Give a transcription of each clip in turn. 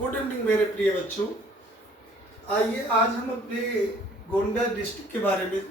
Good evening मेरे प्रिय बच्चों। आइए आज हम अपने गोंडा डिस्ट्रिक्ट के बारे में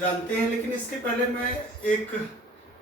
जानते हैं, लेकिन इसके पहले मैं एक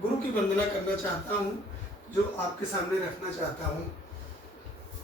गुरु की वंदना करना चाहता हूँ, जो आपके सामने रखना चाहता हूँ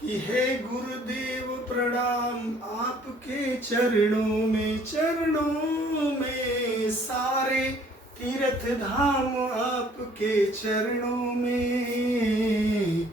कि हे गुरुदेव प्रणाम आपके चरणों में सारे तीर्थ धाम आपके चरणों में।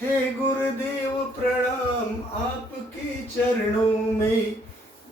हे गुरुदेव प्रणाम आपके चरणों में।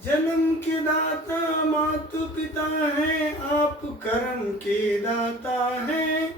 जन्म के दाता माता पिता हैं, आप कर्म के दाता हैं।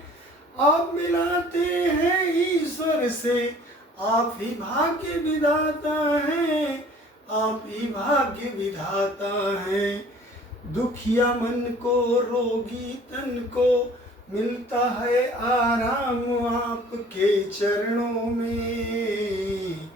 आप मिलाते हैं ईश्वर से, आप ही भाग्य विधाता हैं, आप ही भाग्य विधाता हैं। दुखिया मन को रोगी तन को मिलता है आराम आपके चरणों में।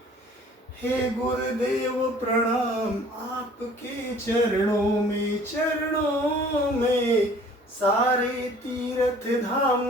हे गुरुदेव प्रणाम आपके चरणों में सारे तीर्थ धाम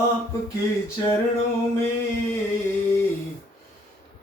आपके चरणों में।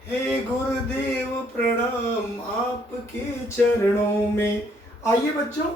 हे गुरुदेव प्रणाम आपके चरणों में। आइए बच्चों,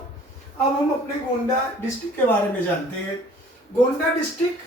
अब हम अपने गोंडा डिस्ट्रिक्ट के बारे में जानते हैं। गोंडा डिस्ट्रिक्ट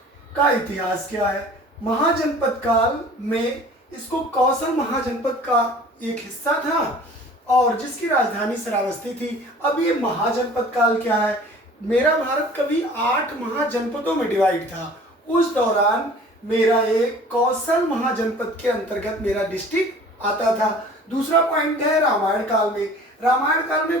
का इतिहास क्या है? महाजनपद काल में इसको कौशल महाजनपद का एक हिस्सा था और जिसकी राजधानी श्रावस्ती थी। अब ये महाजनपद काल क्या है? मेरा भारत कभी 8 महाजनपदों में डिवाइड था। उस दौरान मेरा एक कौशल महाजनपद के अंतर्गत मेरा डिस्ट्रिक्ट आता था। दूसरा पॉइंट है रामायण काल में। रामायण काल में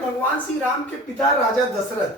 भगवान श्री राम के पिता राजा दशरथ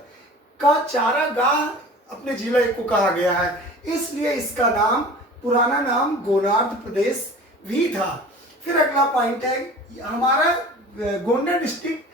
का चारागाह अपने जिले को कहा गया है, इसलिए इसका नाम पुराना नाम गोनार्ध प्रदेश भी था। फिर अगला पॉइंट है, हमारा गोंडा डिस्ट्रिक्ट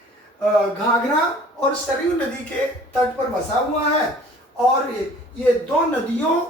घाघरा और सरयू नदी के तट पर बसा हुआ है और ये दो नदियों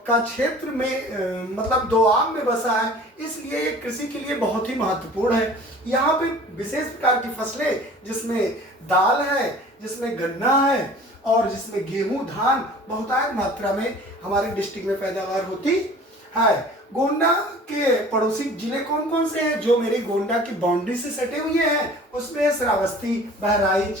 का क्षेत्र में मतलब दोआब में बसा है, इसलिए ये कृषि के लिए बहुत ही महत्वपूर्ण है। यहाँ पे विशेष प्रकार की फसलें जिसमें दाल है, जिसमें गन्ना है और जिसमें गेहूं धान बहुतायत मात्रा में हमारे डिस्ट्रिक्ट में पैदावार होती है। गोंडा के पड़ोसी जिले कौन कौन से हैं जो मेरी गोंडा की बाउंड्री से सटे हुए हैं? उसमें श्रावस्ती, बहराइच,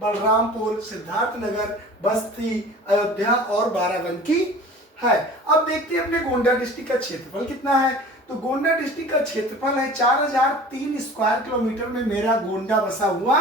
बलरामपुर, सिद्धार्थनगर, बस्ती, अयोध्या और बाराबंकी है। अब देखते हैं अपने गोंडा डिस्ट्रिक्ट का क्षेत्रफल कितना है। तो गोंडा डिस्ट्रिक्ट का क्षेत्रफल है 4003 स्क्वायर किलोमीटर में मेरा गोंडा बसा हुआ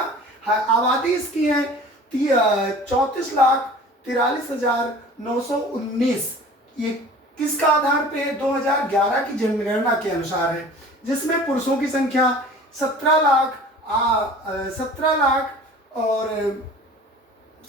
है। आबादी इसकी है 34,43,919। ये किसका आधार पे? 2011 की जनगणना के अनुसार है, जिसमें पुरुषों की संख्या 17 लाख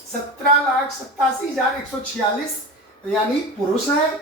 87,146 यानी पुरुष है,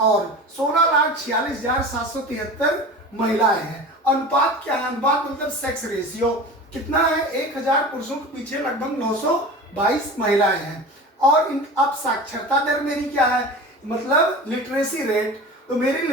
और 16,46,773 महिलाएं हैं। अनुपात क्या है? अनुपात मतलब सेक्स रेशियो कितना है? 1000 पुरुषों के पीछे लगभग 922 महिलाएं हैं। और अब साक्षरता दर मेरी क्या है, मतलब लिटरेसी रेट? तो मेरी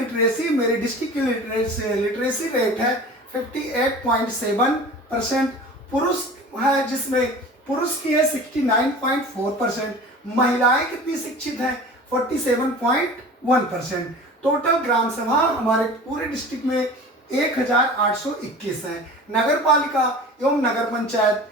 मेरे डिस्ट्रिक्ट की लिटरेसी रेट है 58.7%। पुरुष है, जिसमें पुरुष की है 69.4%। महिलाएं कितनी शिक्षित हैं? 47.1%। टोटल ग्राम सभा हमारे पूरे डिस्ट्रिक्ट में 1821 है। नगर पालिका एवं नगर पंचायत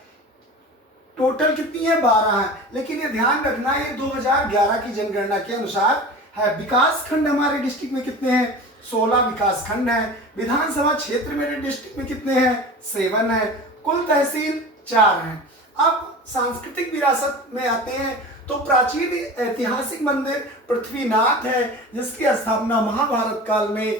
टोटल कितनी है? 12 है, लेकिन ये ध्यान रखना ये 2011 की जनगणना के अनुसार है। विकास खंड हमारे डिस्ट्रिक्ट में कितने हैं? 16 विकास खंड है। विधानसभा क्षेत्र मेरे डिस्ट्रिक्ट में कितने हैं? 7 है। कुल तहसील 4 हैं। अब सांस्कृतिक विरासत में आते हैं तो प्राचीन ऐतिहासिक मंदिर पृथ्वीनाथ है, जिसकी स्थापना महाभारत काल में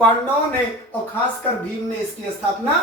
पांडवों ने और खासकर भीम ने इसकी स्थापना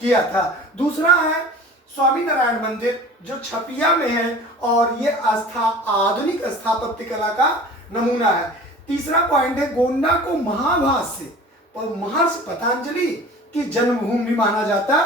किया था। दूसरा है स्वामी नारायण मंदिर जो छपिया में है और ये आधुनिक स्थापत्य कला का नमूना है। तीसरा पॉइंट है, गोंडा को महाभाष्य और महर्षि पतंजलि की जन्मभूमि माना जाता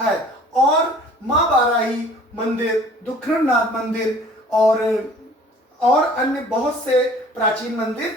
है। और माँ बाराही मंदिर, दुखरनाथ मंदिर और अन्य बहुत से प्राचीन मंदिर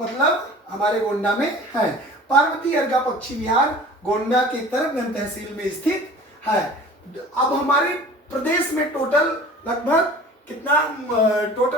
मतलब हमारे गोंडा में है। पार्वती अर्गा पक्षी विहार गोंडा के तरफगंज तहसील में स्थित है। अब हमारे प्रदेश में टोटल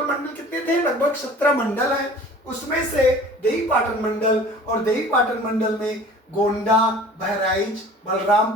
मंडल कितने थे? लगभग 17 मंडल हैं। उसमें से देवी पाटन मंडल और देवी पाटन मंडल में गोंडा, बहराइच, बलराम